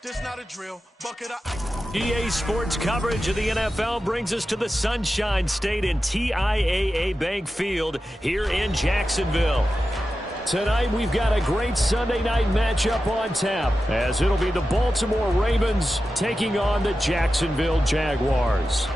This not a drill. Bucket of EA Sports coverage of the NFL brings us to the Sunshine State in TIAA Bank Field here in Jacksonville. Tonight, we've got a great Sunday night matchup on tap, as it'll be the Baltimore Ravens taking on the Jacksonville Jaguars.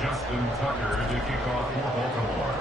Justin Tucker to kick off for Baltimore.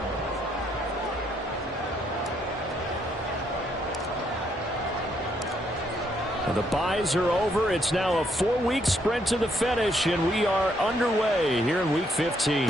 The byes are over. It's now a 4-week sprint to the finish, and we are underway here in Week 15.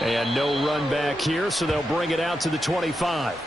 And no run back here, so they'll bring it out to the 25.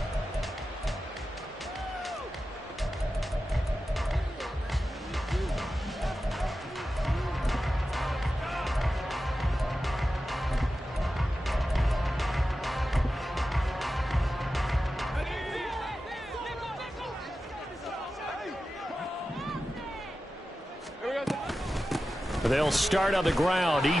They'll start on the ground. ETN. And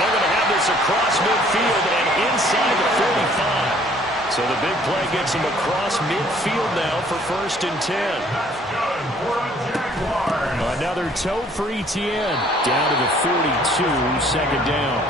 they're going to have this across midfield and inside the 45. So the big play gets them across midfield now for 1st and 10. Another tote for ETN. Down to the 42, 2nd down.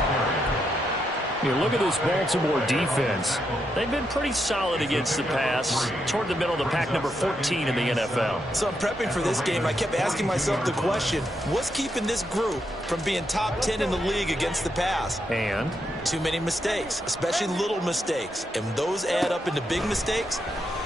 Look at this Baltimore defense. They've been pretty solid against the pass, toward the middle of the pack, number 14 in the NFL. So I'm prepping for this game. I kept asking myself the question, what's keeping this group from being top 10 in the league against the pass? And? Too many mistakes, especially little mistakes. And those add up into big mistakes.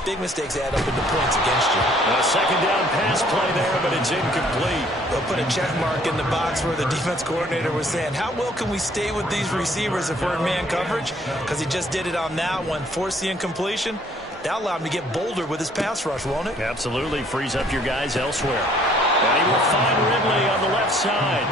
Big mistakes add up into points against you. A 2nd down pass play there, but it's incomplete. They'll put a check mark in the box where the defense coordinator was saying, how well can we stay with these receivers if we're in man coverage? Because he just did it on that one, forced the incompletion. That'll allow him to get bolder with his pass rush, won't it? Absolutely. Frees up your guys elsewhere. And he will find Ridley on the left side.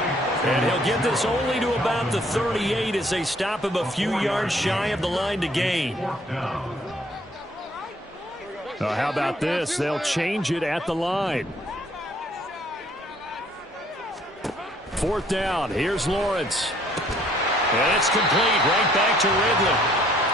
And he'll get this only to about the 38 as they stop him a few yards shy of the line to gain. How about this? They'll change it at the line. 4th down. Here's Lawrence. And it's complete. Right back to Ridley.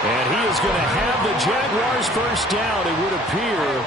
And he is going to have the Jaguars 1st down, it would appear.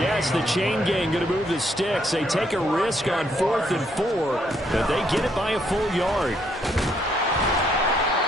Yes, the chain gang going to move the sticks. They take a risk on 4th and 4, but they get it by a full yard.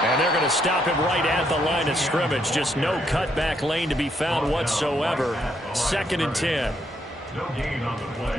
And they're going to stop him right at the line of scrimmage. Just no cutback lane to be found whatsoever. 2nd and 10.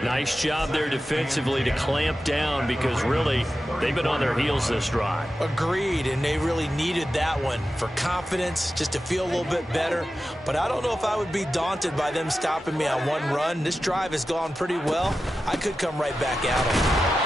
Nice job there defensively to clamp down, because really they've been on their heels this drive. Agreed, and they really needed that one for confidence, just to feel a little bit better. But I don't know if I would be daunted by them stopping me on one run. This drive has gone pretty well. I could come right back at them.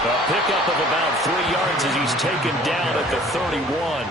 A pickup of about 3 yards as he's taken down at the 31.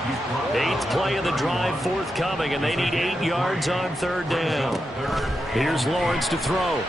8th play of the drive forthcoming, and they need 8 yards on 3rd down. Here's Lawrence to throw.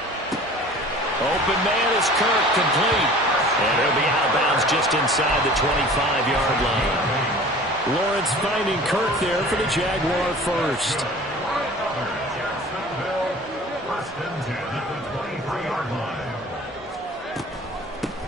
Open man is Kirk, complete. And he'll be out of bounds just inside the 25-yard line. Lawrence finding Kirk there for the Jaguar 1st.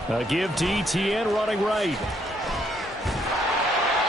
A give to ETN running right.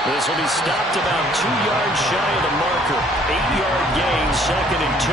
This will be stopped about 2 yards shy of the marker. 8-yard gain, 2nd and 2.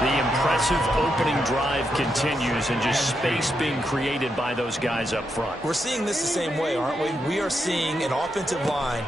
The impressive opening drive continues, and just space being created by those guys up front. We're seeing this the same way, aren't we? We are seeing an offensive line,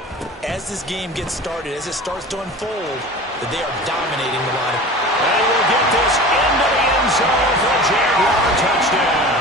as this game gets started, as it starts to unfold, that they are dominating the line. And he will get this into the end zone for a Jaguar touchdown.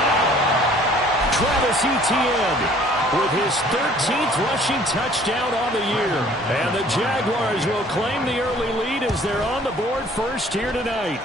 Travis Etienne with his 13th rushing touchdown on the year. And the Jaguars will claim the early lead as they're on the board first here tonight.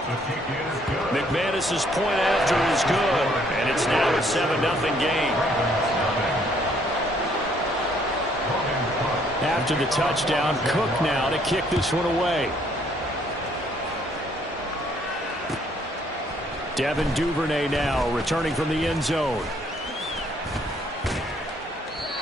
McManus's point after is good, and it's now a 7-0 game. After the touchdown, Cook now to kick this one away. Devin Duvernay now returning from the end zone.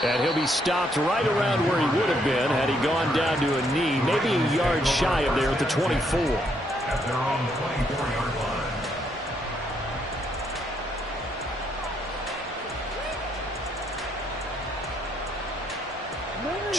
And he'll be stopped right around where he would have been had he gone down to a knee, maybe a yard shy of there at the 24. At their own 24-yard line.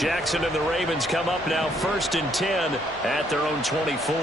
Jackson and the Ravens come up now 1st and 10 at their own 24.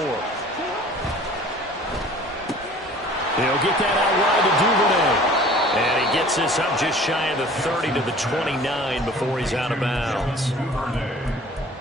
He'll get that out wide to Duvernay. And he gets this up just shy of the 30 to the 29 before he's out of bounds.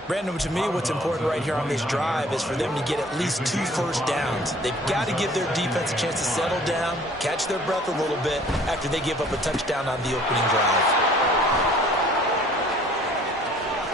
Brandon, to me, what's important right here on this drive is for them to get at least 2 first downs. They've got to give their defense a chance to settle down, catch their breath a little bit after they give up a touchdown on the opening drive.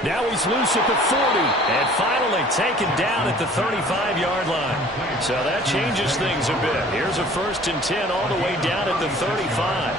Now he's loose at the 40 and finally taken down at the 35-yard line. So that changes things a bit. Here's a 1st and 10 all the way down at the 35.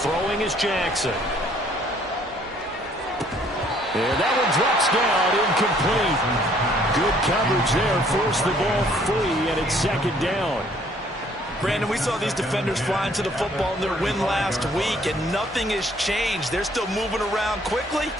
Throwing is Jackson. And that one drops down, incomplete. Good coverage there, forced the ball free, and it's 2nd down. Brandon, we saw these defenders flying to the football in their win last week, and nothing has changed. They're still moving around quickly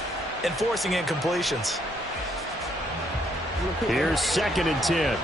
and forcing incompletions. Here's 2nd and 10.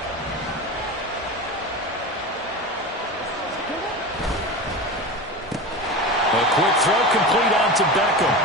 A quick throw complete out to Beckham.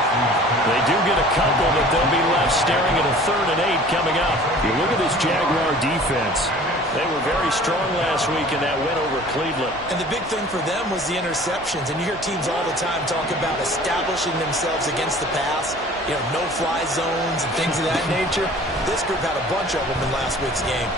They do get a couple, but they'll be left staring at a 3rd and 8 coming up. You look at this Jaguar defense. They were very strong last week in that win over Cleveland. And the big thing for them was the interceptions. And you hear teams all the time talk about establishing themselves against the pass, you know, no-fly zones and things of that nature. This group had a bunch of them in last week's game.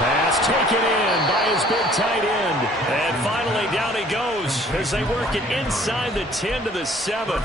Pass taken in by his big tight end. And finally down he goes as they work it inside the 10 to the 7.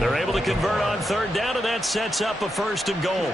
They're able to convert on 3rd down, and that sets up a 1st and goal.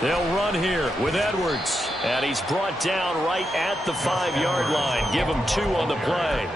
They'll run here with Edwards. And he's brought down right at the 5-yard line. Give him 2 on the play.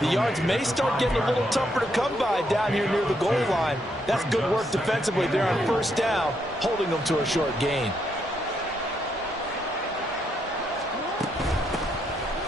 The yards may start getting a little tougher to come by down here near the goal line. That's good work defensively there on 1st down, holding them to a short gain.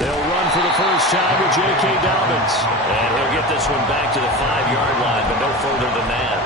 They'll run for the first time with J.K. Dobbins. And he'll get this one back to the 5-yard line, but no further than that.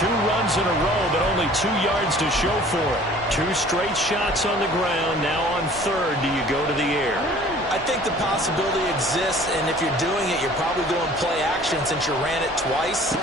2 runs in a row, but only 2 yards to show for it. 2 straight shots on the ground. Now on 3rd, do you go to the air? I think the possibility exists, and if you're doing it, you're probably going play action since you ran it twice.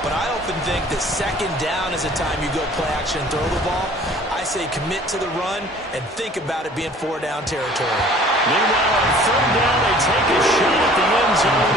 But I often think that 2nd down is a time you go play action and throw the ball. I say commit to the run and think about it being 4-down territory. Meanwhile, on 3rd down, they take a shot at the end zone,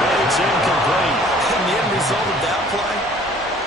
but it's incomplete. And the end result of that play,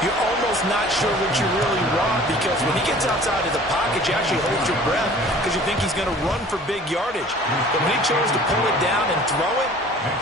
you're almost not sure what you really want, because when he gets outside of the pocket, you actually hold your breath because you think he's going to run for big yardage. But when he chose to pull it down and throw it,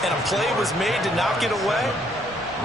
and a play was made to knock it away,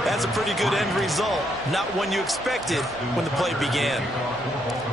that's a pretty good end result. Not one you expected when the play began.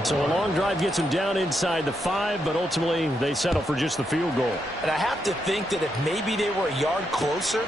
So a long drive gets them down inside the 5, but ultimately they settle for just the field goal. And I have to think that if maybe they were a yard closer,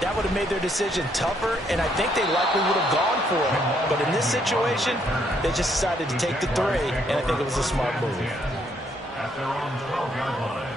that would have made their decision tougher, and I think they likely would have gone for it. But in this situation, they just decided to take the 3, and I think it was a smart move. At their own 12-yard line.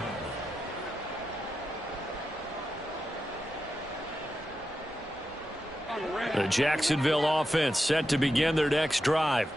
The Jacksonville offense set to begin their next drive.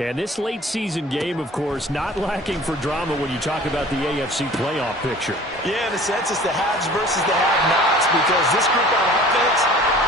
And this late season game, of course, not lacking for drama when you talk about the AFC playoff picture. Yeah, in a sense, it's the haves versus the have-nots, because this group on offense,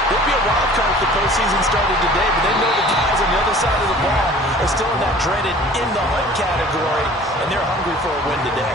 they'd be a wild card if the postseason started today, but they know the guys on the other side of the ball are still in that dreaded in-the-hunt category, and they're hungry for a win today.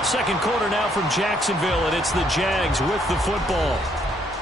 2nd quarter now from Jacksonville, and it's the Jags with the football,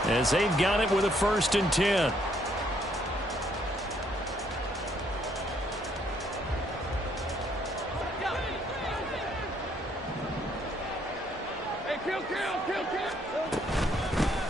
as they've got it with a 1st and 10.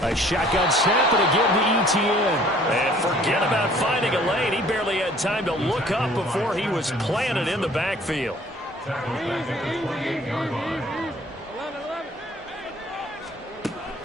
A shotgun snap and again to ETN. And forget about finding a lane. He barely had time to look up before he was planted in the backfield.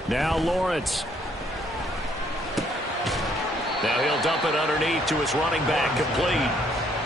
Now Lawrence. Now he'll dump it underneath to his running back, complete.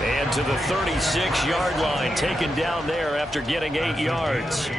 And to the 36-yard line, taken down there after getting 8 yards.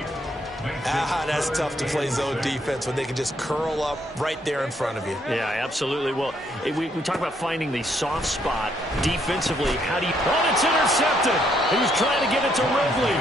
That's tough to play zone defense when they can just curl up right there in front of you. Yeah, absolutely. Well, we talk about finding the soft spot defensively. How do you... Oh, it's intercepted. He was trying to get it to Ridley.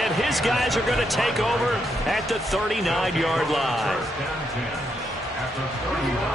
And his guys are going to take over at the 39-yard line.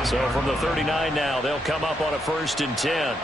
So from the 39 now, they'll come up on a 1st and 10.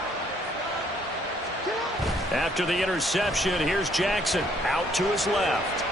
After the interception, here's Jackson out to his left.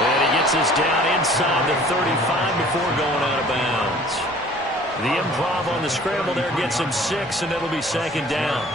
And he gets us down inside the 35 before going out of bounds. The improv on the scramble there gets him 6, and it'll be 2nd down.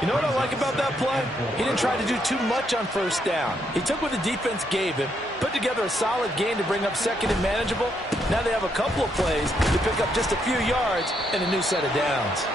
You know what I like about that play? He didn't try to do too much on 1st down. He took what the defense gave him, put together a solid gain to bring up 2nd and manageable. Now they have a couple of plays to pick up just a few yards and a new set of downs.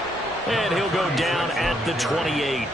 And he'll go down at the 28.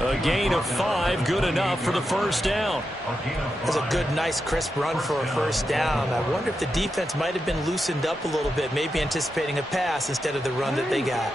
A gain of 5, good enough for the 1st down. That's a good, nice, crisp run for a 1st down. I wonder if the defense might have been loosened up a little bit, maybe anticipating a pass instead of the run that they got.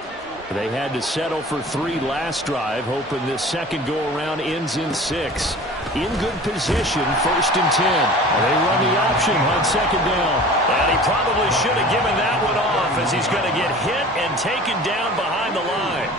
They had to settle for 3 last drive, hoping this second go-around ends in 6. In good position, 1st and 10. They run the option on 2nd down. And he probably should have given that one off as he's going to get hit and taken down behind the line.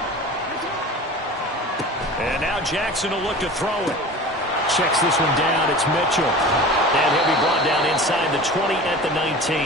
And now Jackson will look to throw it. Checks this one down. It's Mitchell. And he'll be brought down inside the 20 at the 19.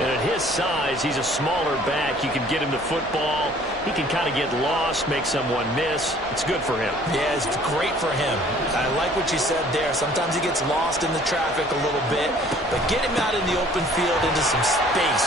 And at his size, he's a smaller back. You can get him the football. He can kind of get lost, make someone miss. It's good for him. Yeah, it's great for him. I like what you said there. Sometimes he gets lost in the traffic a little bit. But get him out in the open field into some space.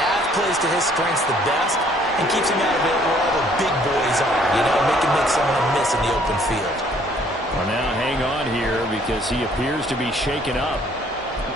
That plays to his strengths the best and keeps him out of it where all the big boys are. You know, make him make someone miss in the open field. Well, now hang on here because he appears to be shaken up.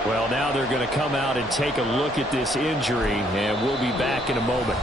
Well, now they're going to come out and take a look at this injury, and we'll be back in a moment.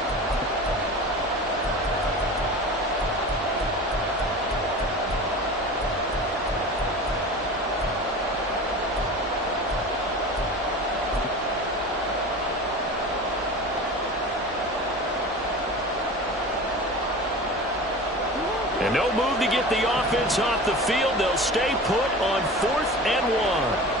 And no move to get the offense off the field. They'll stay put on 4th and 1.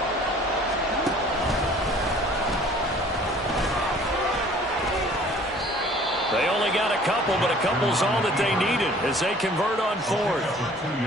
They only got a couple, but a couple's all that they needed as they convert on 4th.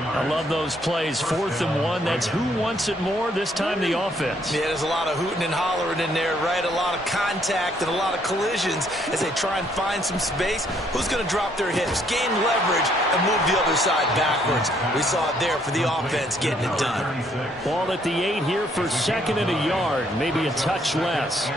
I love those plays. 4th and 1. That's who wants it more. This time the offense. Yeah, there's a lot of hooting and hollering in there, right? A lot of contact and a lot of collisions as they try and find some space. Who's going to drop their hips, gain leverage, and move the other side backwards? We saw it there for the offense getting it done. Ball at the 8 here for 2nd and a yard, maybe a touch less.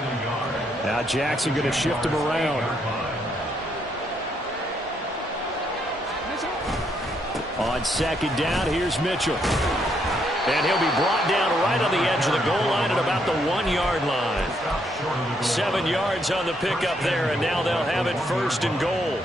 Now Jackson going to shift him around. On 2nd down, here's Mitchell. And he'll be brought down right on the edge of the goal line at about the 1-yard line. 7 yards on the pickup there, and now they'll have it 1st and goal.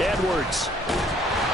Edwards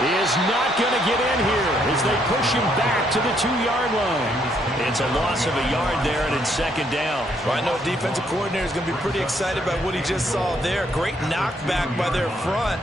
is not going to get in here as they push him back to the 2-yard line. It's a loss of a yard there, and it's 2nd down. Well, I know a defensive coordinator is going to be pretty excited by what he just saw there. Great knockback by their front.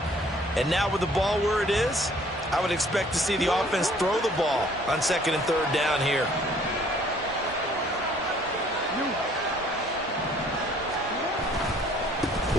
And now with the ball where it is, I would expect to see the offense throw the ball on 2nd and 3rd down here.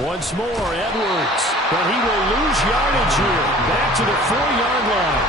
Once more, Edwards. But he will lose yardage here. Back to the 4-yard line.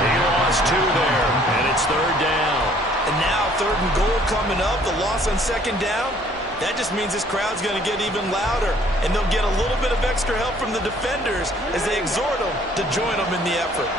He lost 2 there, and it's 3rd down. And now 3rd and goal coming up. The loss on 2nd down. That just means this crowd's going to get even louder. And they'll get a little bit of extra help from the defenders as they exhort them to join them in the effort.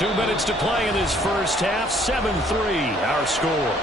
2 minutes to play in this first half. 7-3, our score.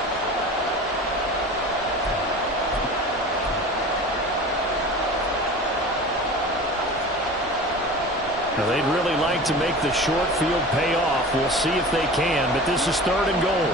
Now, they'd really like to make the short field pay off. We'll see if they can, but this is 3rd and goal.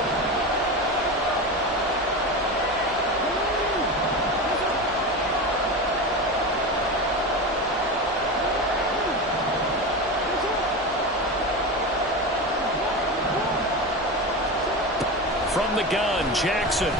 from the gun, Jackson. And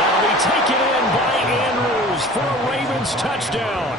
that'll be taken in by Andrews for a Ravens touchdown.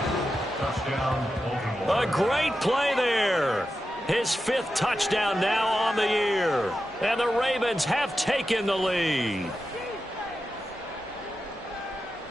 A great play there. His 5th touchdown now on the year. And the Ravens have taken the lead.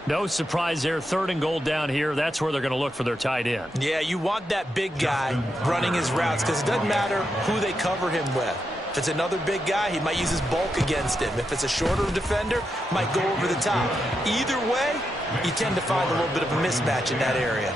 No surprise there. 3rd and goal down here. That's where they're going to look for their tight end. Yeah, you want that big guy running his routes because it doesn't matter who they cover him with. If it's another big guy, he might use his bulk against him. If it's a shorter defender, might go over the top. Either way, you tend to find a little bit of a mismatch in that area.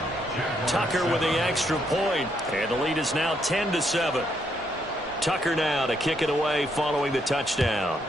Tucker with the extra point, and the lead is now 10-7. Tucker now to kick it away following the touchdown.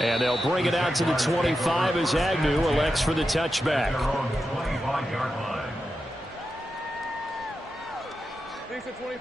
And they'll bring it out to the 25 as Agnew elects for the touchback.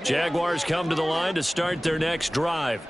Jaguars come to the line to start their next drive.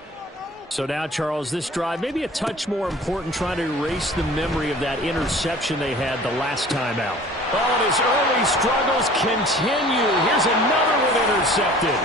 So now, Charles, this drive maybe a touch more important, trying to erase the memory of that interception they had the last time out. Oh, and his early struggles continue. Here's another one intercepted.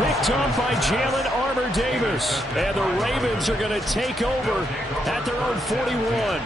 Picked up by Jalen Armour-Davis. And the Ravens are going to take over at their own 41.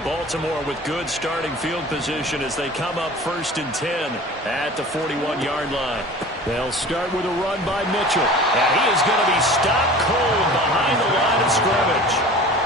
Baltimore with good starting field position as they come up 1st and 10 at the 41-yard line. They'll start with a run by Mitchell. And he is going to be stopped cold behind the line of scrimmage.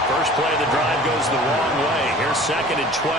First play of the drive goes the wrong way. Here's 2nd and 12.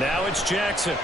Now it's Jackson.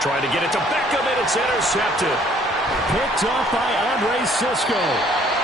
Trying to get it to Beckham, and it's intercepted. Picked off by Andre Cisco.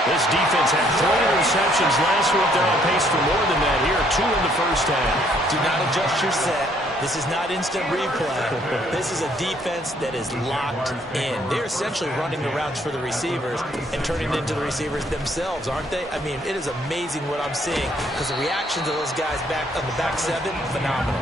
This defense had 3 interceptions last week. They're on pace for more than that here. 2 in the first half. Do not adjust your set. This is not instant replay. This is a defense that is locked in. They're essentially running the routes for the receivers and turning it into the receivers themselves, aren't they? I mean, it is amazing what I'm seeing because the reactions of those guys back on the back 7, phenomenal.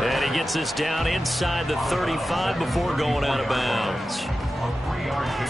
And he gets this down inside the 35 before going out of bounds.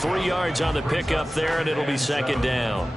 3 yards on the pickup there, and it'll be 2nd down.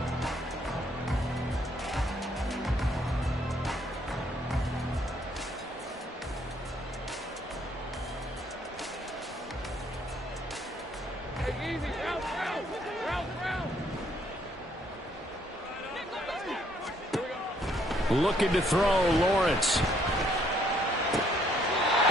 Looking to throw, Lawrence.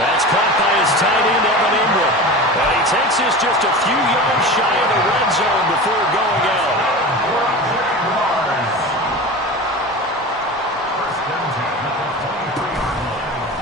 That's caught by his tight end, Evan Ingram. And he takes this just a few yards shy of the red zone before going out.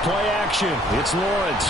Play action. It's Lawrence.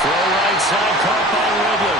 Throw right side, caught by Ridley.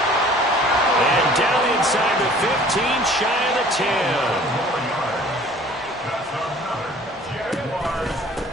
And down inside the 15, shy of the 10.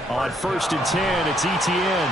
On 1st and 10, it's Etienne.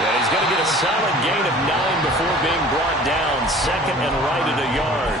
And he's going to get a solid gain of 9 before being brought down. 2nd and right at a yard.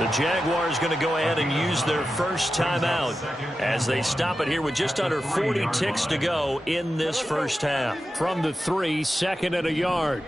The Jaguars going to go ahead and use their first timeout as they stop it here with just under 40 ticks to go in this first half. From the 3, 2nd and a yard.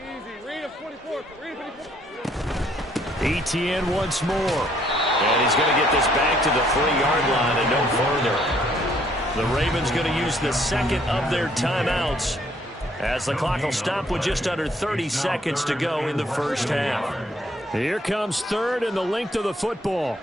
Etienne once more. And he's going to get this back to the 3-yard line and no further. The Ravens going to use the 2nd of their timeouts as the clock will stop with just under 30 seconds to go in the first half. Here comes 3rd and the length of the football.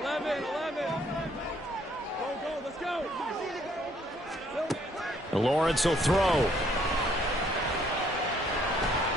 11. Go, let's go. Lawrence will throw.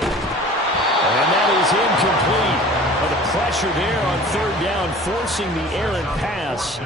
And that is incomplete. The pressure there on 3rd down, forcing the errant pass.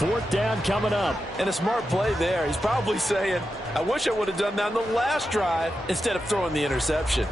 4th down coming up. And a smart play there. He's probably saying, I wish I would have done that on the last drive instead of throwing the interception.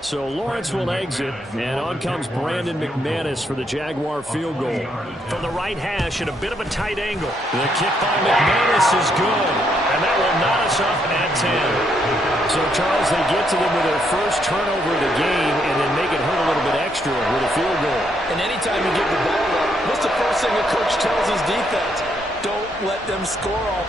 So Lawrence will exit, and on comes Brandon McManus for the Jaguar field goal. From the right hash at a bit of a tight angle. The kick by McManus is good, and that will knot us up at 10. So, Charles, they get to them with their first turnover of the game and then make it hurt a little bit extra with a field goal. And anytime you give the ball up, what's the first thing a coach tells his defense? Don't let them score off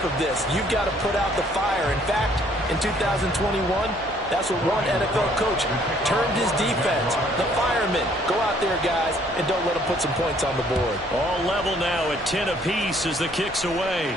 of this. You've got to put out the fire. In fact, in 2021? That's what one NFL coach termed his defense. The firemen. Go out there, guys, and don't let them put some points on the board. All level now at 10 apiece as the kick's away.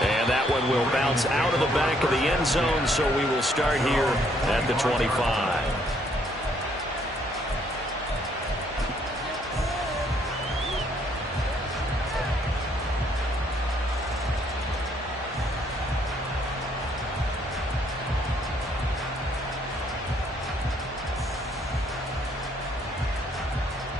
And that one will bounce out of the back of the end zone, so we will start here at the 25.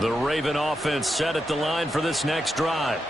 The Raven offense set at the line for this next drive.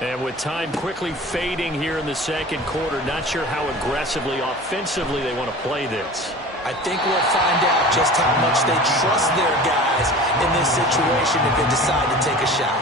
And with time quickly fading here in the second quarter, not sure how aggressively, offensively they want to play this. I think we'll find out just how much they trust their guys in this situation if they decide to take a shot.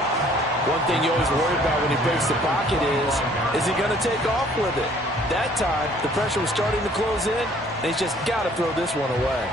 One thing you always worry about when he breaks the pocket is he going to take off with it? That time, the pressure was starting to close in, and he's just got to throw this one away.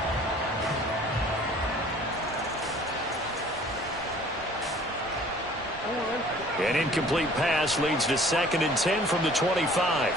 An incomplete pass leads to 2nd and 10 from the 25.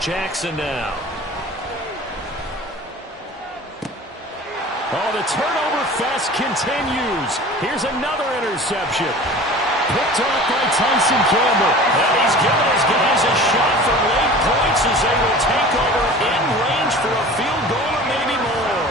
Jackson now. Oh, the turnover fest continues. Here's another interception. Picked off by Tyson Campbell. And he's giving his guys a shot for late points as they will take over in range for a field goal or maybe more.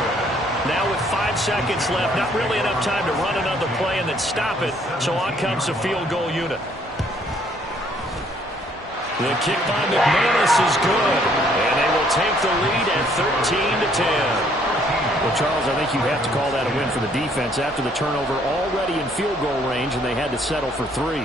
Now with 5 seconds left, not really enough time to run another play and then stop it. So on comes the field goal unit. The kick by McManus is good. And they will take the lead at 13-10. Well, Charles, I think you have to call that a win for the defense after the turnover already in field goal range, and they had to settle for 3.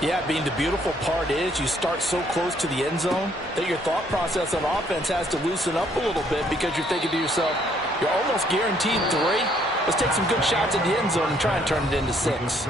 Yeah, I mean, the beautiful part is you start so close to the end zone that your thought process on offense has to loosen up a little bit because you're thinking to yourself, you're almost guaranteed 3. Let's take some good shots at the end zone and try and turn it into 6.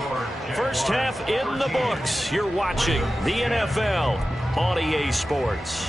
First half in the books. You're watching the NFL on EA Sports.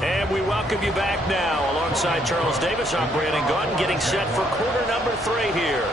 And we welcome you back now. Alongside Charles Davis, I'm Brandon Gunn, getting set for quarter number 3 here.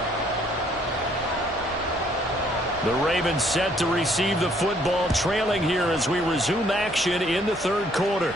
The Ravens set to receive the football, trailing here as we resume action in the third quarter.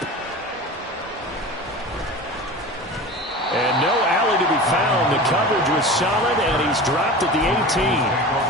And no alley to be found. The coverage was solid, and he's dropped at the 18.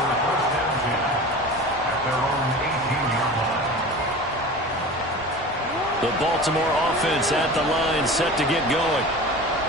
The Baltimore offense at the line, set to get going.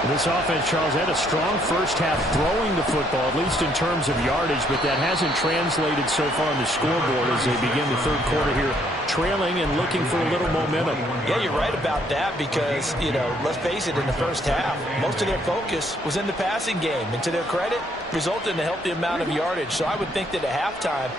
This offense, Charles, had a strong first half throwing the football, at least in terms of yardage, but that hasn't translated so far on the scoreboard as they begin the third quarter here, trailing and looking for a little momentum. Yeah, you're right about that because, let's face it, in the first half, most of their focus was in the passing game. And to their credit, resulted in a healthy amount of yardage. So I would think that at halftime,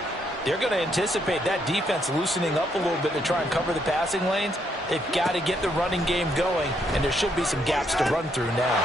they're going to anticipate that defense loosening up a little bit to try and cover the passing lanes. They've got to get the running game going, and there should be some gaps to run through now.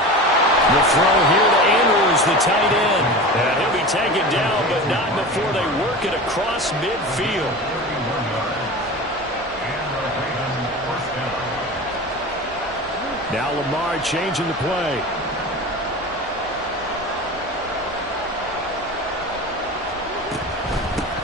The throw here to Andrews, the tight end. And he'll be taken down, but not before they work it across midfield. Now Lamar changing the play.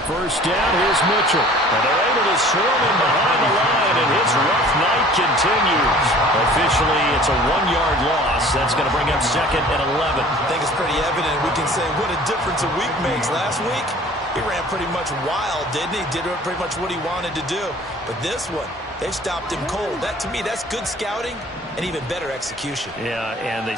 First down, here's Mitchell. And they're able to swarm him behind the line, and his rough night continues. Officially, it's a 1-yard loss. That's going to bring up 2nd and 11. I think it's pretty evident. We can say what a difference a week makes. Last week, he ran pretty much wild, didn't he? Did pretty much what he wanted to do. But this one, they stopped him cold. That, to me, that's good scouting and even better execution. Yeah, and they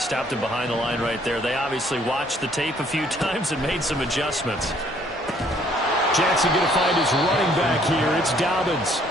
stopped him behind the line right there. They obviously watched the tape a few times and made some adjustments. Jackson going to find his running back here. It's Dobbins.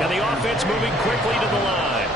And the offense moving quickly to the line.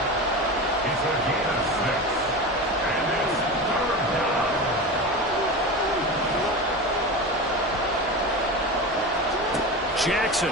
Jackson.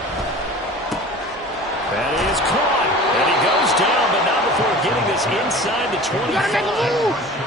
That is caught. And he goes down, but not before getting this inside the 25.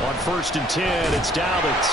On 1st and 10, it's Dobbins.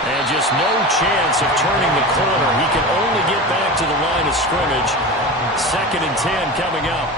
And just no chance of turning the corner. He can only get back to the line of scrimmage. 2nd and 10 coming up.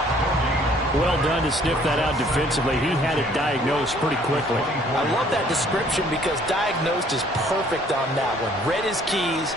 Well done to sniff that out defensively. He had it diagnosed pretty quickly. I love that description because diagnosed is perfect on that one. Read his keys,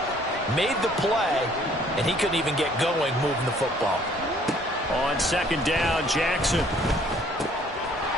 made the play, and he couldn't even get going moving the football. On 2nd down, Jackson.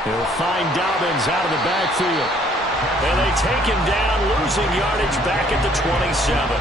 He'll find Dobbins out of the backfield. And they take him down, losing yardage back at the 27.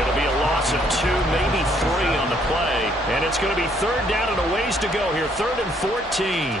It'll be a loss of 2, maybe 3 on the play. And it's going to be 3rd down and a ways to go here. 3rd and 14.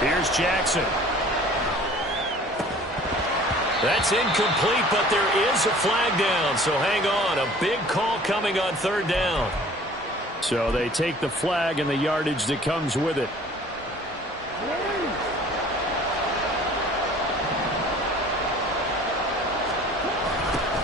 Here's Jackson. That's incomplete, but there is a flag down, so hang on. A big call coming on 3rd down. So they take the flag and the yardage that comes with it.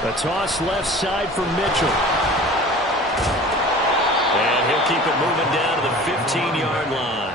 A toss left side for Mitchell. And he'll keep it moving down to the 15-yard line.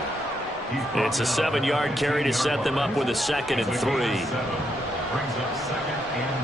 It's a 7-yard carry to set them up with a 2nd and 3. Brings up 2nd and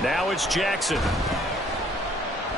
3. Now it's Jackson.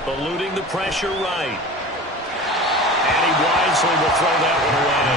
Eluding the pressure right. And he wisely will throw that one away.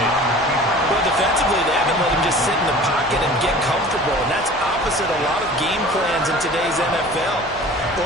Well, defensively, they haven't let him just sit in the pocket and get comfortable, and that's opposite a lot of game plans in today's NFL.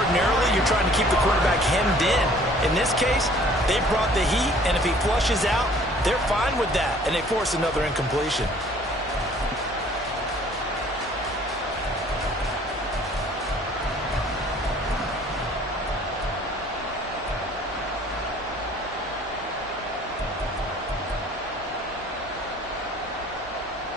Ordinarily, you're trying to keep the quarterback hemmed in. In this case, they brought the heat, and if he flushes out, they're fine with that, and they force another incompletion.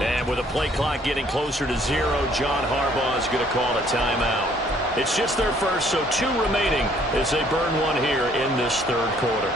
And with a play clock getting closer to 0, John Harbaugh is going to call a timeout. It's just their first, so 2 remaining as they burn one here in this 3rd quarter.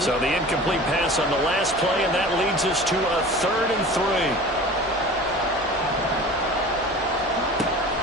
So the incomplete pass on the last play, and that leads us to a 3rd and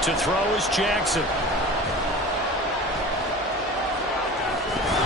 3. To throw is Jackson.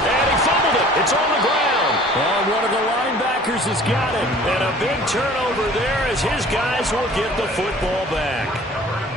And he fumbled it. It's on the ground. Oh, one of the linebackers has got it. And a big turnover there as his guys will get the football back.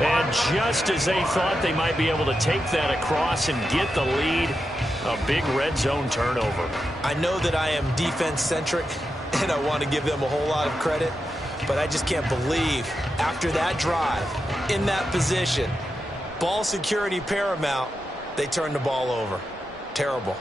And just as they thought they might be able to take that across and get the lead, a big red zone turnover. I know that I am defense-centric, and I want to give them a whole lot of credit, but I just can't believe after that drive, in that position, ball security paramount, they turned the ball over. Terrible.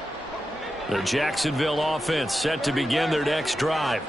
The Jacksonville offense set to begin their next drive.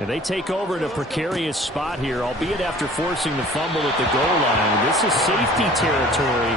And they take over in a precarious spot here, albeit after forcing the fumble at the goal line. This is safety territory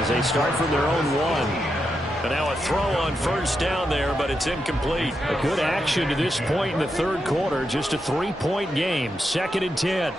as they start from their own 1. And now a throw on 1st down there, but it's incomplete. A good action to this point in the 3rd quarter. Just a 3-point game. 2nd and 10.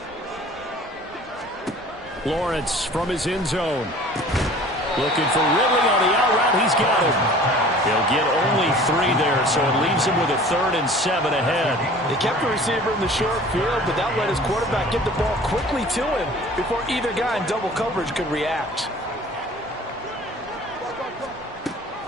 Lawrence from his end zone. Looking for Ridley on the out route. He's got him. He'll get only 3 there, so it leaves him with a 3rd and 7 ahead. They kept the receiver in the short field, but that let his quarterback get the ball quickly to him before either guy in double coverage could react.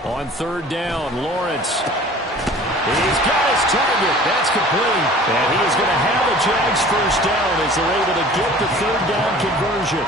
On 3rd down, Lawrence. He's got his target. That's complete. And he is going to have a Jags 1st down as they're able to get the 3rd down conversion.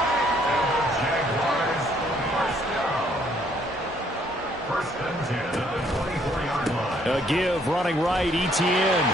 A give running right, Etienne.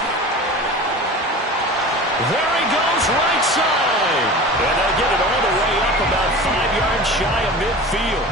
There he goes, right side. And they'll get it all the way up about 5 yards shy of midfield.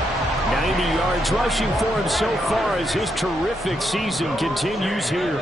90 yards rushing for him so far as his terrific season continues here.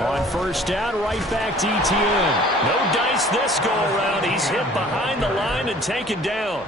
On 1st down, right back to Etienne. No dice this go around. He's hit behind the line and taken down.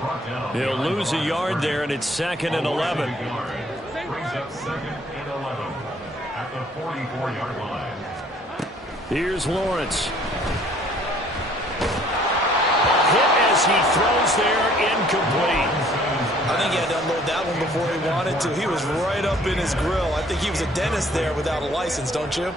He'll lose a yard there, and it's 2nd and 11. Brings up 2nd and 11 at the 44-yard line. Here's Lawrence. Hit as He throws there, incomplete. I think he had to unload that one before he wanted to. He was right up in his grill. I think he was a dentist there without a license, don't you?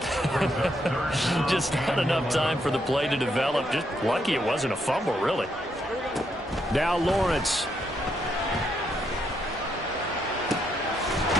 Just not enough time for the play to develop. Just lucky it wasn't a fumble, really. Now Lawrence.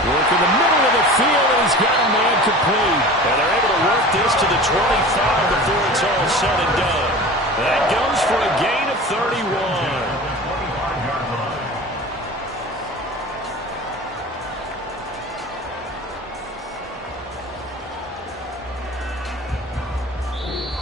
Work in the middle of the field, and he's got a man complete. And they're able to work this to the 25 before it's all said and done. That goes for a gain of 31.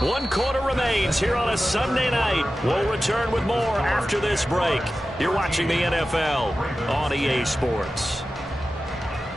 One quarter remains here on a Sunday night. We'll return with more after this break. You're watching the NFL on EA Sports.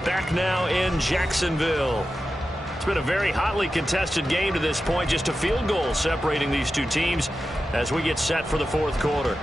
Back now in Jacksonville. It's been a very hotly contested game to this point. Just a field goal separating these two teams as we get set for the fourth quarter.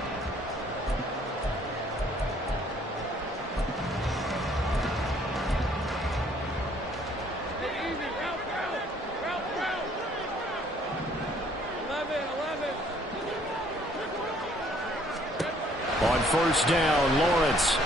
On first down, Lawrence.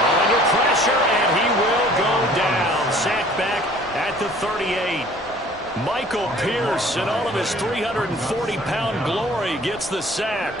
Under pressure, and he will go down. Sacked back at the 38. Michael Pierce, in all of his 340-pound glory, gets the sack.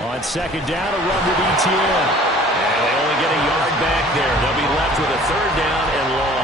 On second down, a run with ETN. And they only get a yard back there. They'll be left with a third down and long.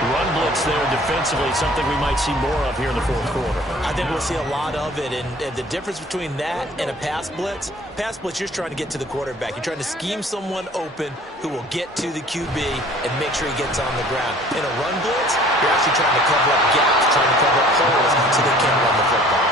Run blitz there defensively, something we might see more of here in the fourth quarter. I think we'll see a lot of it, and the difference between that and a pass blitz, you're just trying to get to the quarterback. You're trying to scheme someone open who will get to the QB and make sure he gets on the ground. In a run blitz, you're actually trying to cover up gaps, trying to cover up holes so they can't run the football.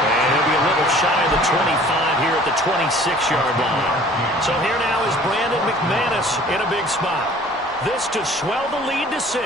And he'll be a little shy of the 25 here at the 26-yard line. So here now is Brandon McManus in a big spot. This to swell the lead to 6.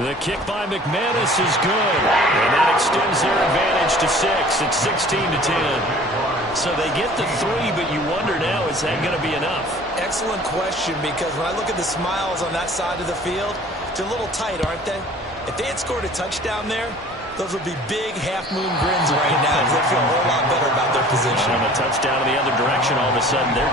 The kick by McManus is good. And that extends their advantage to 6. It's 16-10. So they get the 3, but you wonder now, is that going to be enough? Excellent question, because when I look at the smiles on that side of the field, they're a little tight, aren't they? If they had scored a touchdown there, those would be big half-moon grins right now, because they feel a whole lot better about their position. And a touchdown in the other direction, all of a sudden they're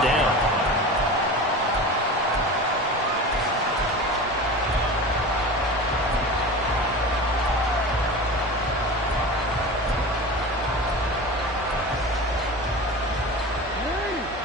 down.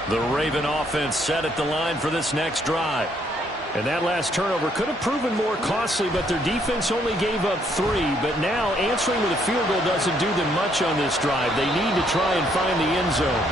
The Raven offense set at the line for this next drive. And that last turnover could have proven more costly, but their defense only gave up 3. But now answering with a field goal doesn't do them much on this drive. They need to try and find the end zone.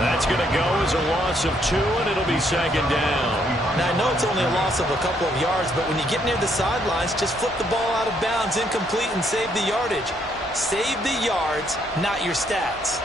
That's going to go as a loss of 2, and it'll be second down. Now, I know it's only a loss of a couple of yards, but when you get near the sidelines, just flip the ball out of bounds, incomplete, and save the yardage. Save the yards, not your stats.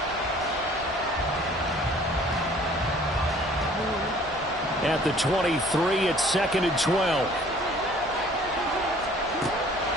At the 23, it's 2nd and 12.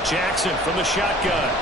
Jackson from the shotgun.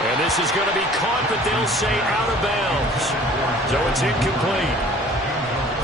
And this is going to be caught, but they'll say out of bounds. So it's incomplete.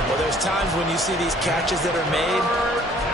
Well, there's times when you see these catches that are made,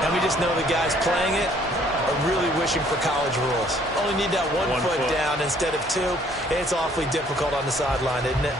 and we just know the guys playing it are really wishing for college rules. Only need that one foot down instead of 2. It's awfully difficult on the sideline, isn't it?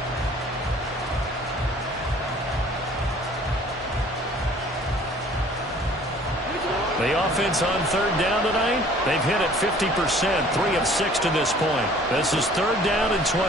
The offense on third down tonight, they've hit it 50%, 3 of 6 to this point. This is third down and 12.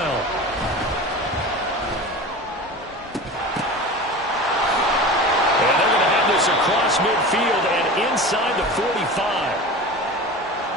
And they're going to have this across midfield and inside the 45.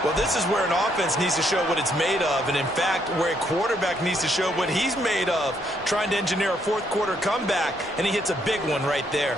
Well, this is where an offense needs to show what it's made of, and in fact, where a quarterback needs to show what he's made of, trying to engineer a fourth quarter comeback, and he hits a big one right there.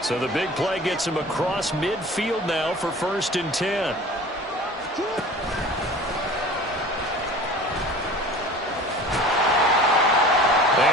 So the big play gets him across midfield now for 1st and 10. And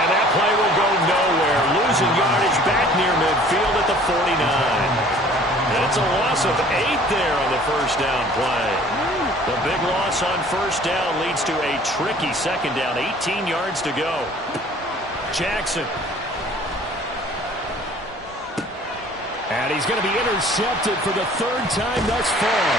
that play will go nowhere. Losing yardage back near midfield at the 49. That's a loss of 8 there on the first down play. The big loss on first down leads to a tricky second down. 18 yards to go. And he's going to be intercepted for the third time thus far.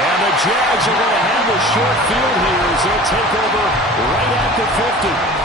And the Jags are going to have a short field here as they'll take over right at the 50.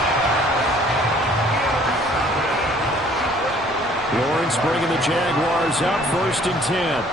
Lawrence bringing the Jaguars up, 1st and 10.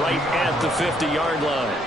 Right at the 50-yard line.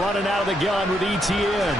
Running out of the gun with ETN.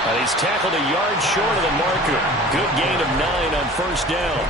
And he's tackled a yard short of the marker. Good gain of 9 on 1st down.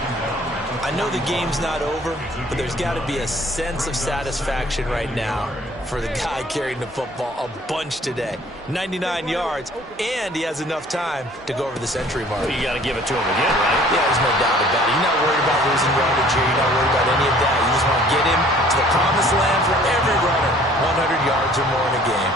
I know the game's not over, but there's got to be a sense of satisfaction right now for the guy carrying the football a bunch today. 99 yards, and he has enough time to go over the century mark. Well, you got to give it to him again, right? Yeah, there's no doubt about it. You're not worried about losing yardage here. You're not worried about any of that. You just want to get him to the promised land for every runner. 100 yards or more in a game.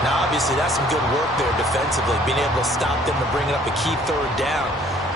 Now, obviously, that's some good work there defensively, being able to stop them and bringing up a key 3rd down.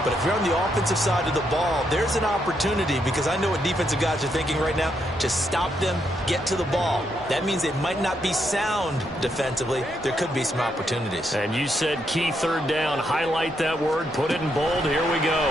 But if you're on the offensive side of the ball, there's an opportunity, because I know what defensive guys are thinking right now, to stop them, get to the ball. That means they might not be sound defensively. There could be some opportunities. And you said key 3rd down. Highlight that word. Put it in bold. Here we go.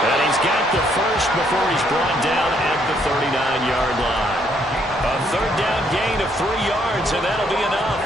And he's got the first before he's brought down at the 39-yard line. A 3rd down gain of 3 yards, and that'll be enough.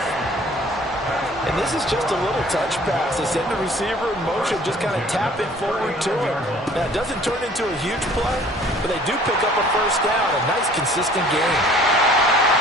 And this is just a little touch pass. They send the receiver in motion, just kind of tap it forward to him. Now, it doesn't turn into a huge play, but they do pick up a 1st down. A nice, consistent gain.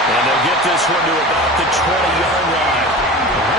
And they'll get this one to about the 20-yard line.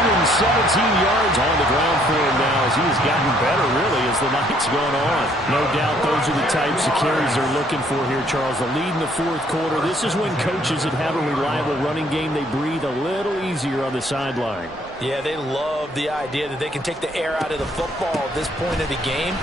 117 yards on the ground for him now as he's gotten better, really, as the night's gone on. No doubt those are the types of carries they're looking for here, Charles. The lead in the 4th quarter. This is when coaches that have a reliable running game, they breathe a little easier on the sideline. Yeah, they love the idea that they can take the air out of the football at this point of the game.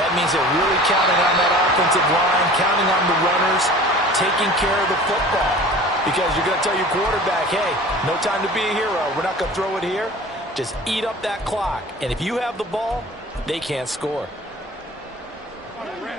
That means they're really counting on that offensive line, counting on the runners, taking care of the football. Because you're going to tell your quarterback, hey, no time to be a hero. We're not going to throw it here. Just eat up that clock. And if you have the ball, they can't score.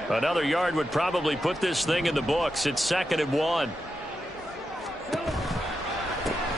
Another yard would probably put this thing in the books. It's 2nd and 1.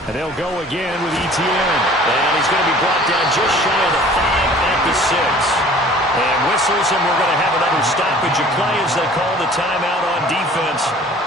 And they'll go again with ETN. And he's going to be brought down just shy of the 5 at the 6. And whistles, and we're going to have another stoppage of play as they call the timeout on defense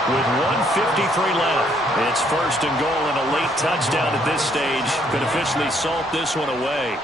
with 1:53 left. It's 1st and goal, and a late touchdown at this stage could officially salt this one away.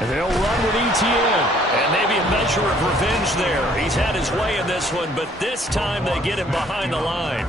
And they'll run with ETN. And maybe a measure of revenge there. He's had his way in this one, but this time they get him behind the line.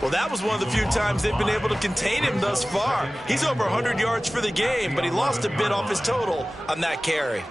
Well, that was one of the few times they've been able to contain him thus far. He's over 100 yards for the game, but he lost a bit off his total on that carry.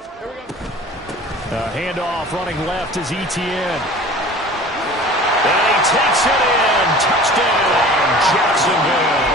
Handoff running left is ETN. And he takes it in. Touchdown, Jacksonville.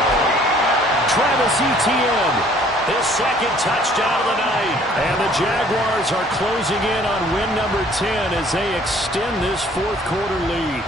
Travis Etienne. His 2nd touchdown of the night. And the Jaguars are closing in on win number 10 as they extend this 4th quarter lead.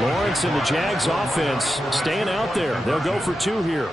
Lawrence and the Jags offense staying out there. They'll go for 2 here.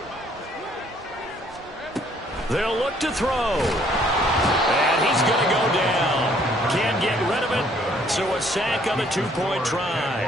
They'll look to throw. And he's going to go down. Can't get rid of it. So a sack on the 2-point try.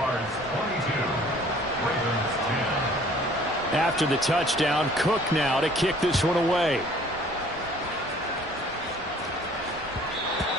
After the touchdown, Cook now to kick this one away.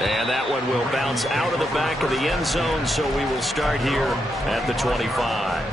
And that one will bounce out of the back of the end zone, so we will start here at the 25.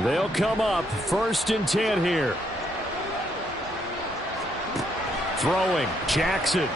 They'll come up 1st and 10 here. Throwing, Jackson.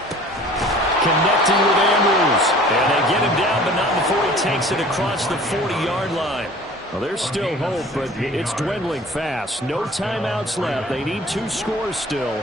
Connecting with Andrews. And they get him down, but not before he takes it across the 40-yard line. Well, there's still hope, but it's dwindling fast. No timeouts left. They need 2 scores still.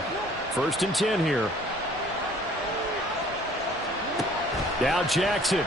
1st and 10 here. Now Jackson.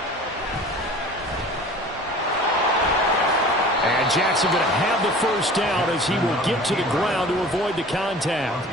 And Jackson going to have the 1st down as he will get to the ground to avoid the contact.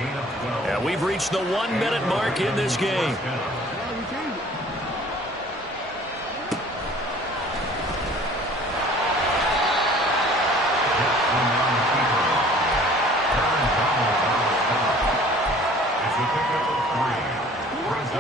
And we've reached the 1-minute mark in this game.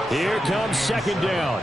Here comes 2nd down.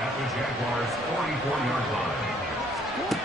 at the Jaguars' 44-yard line.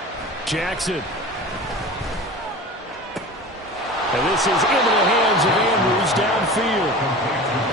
Jackson. And this is into the hands of Andrews downfield.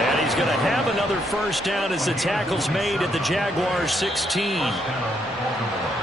And he's going to have another first down as the tackle's made at the Jaguars' 16.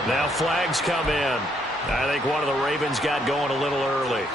Now flags come in. I think one of the Ravens got going a little early.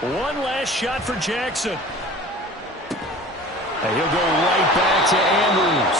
One last shot for Jackson. And he'll go right back to Andrews.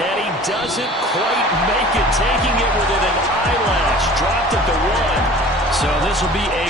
And he doesn't quite make it, taking it within an eyelash. Dropped at the 1. So this will be a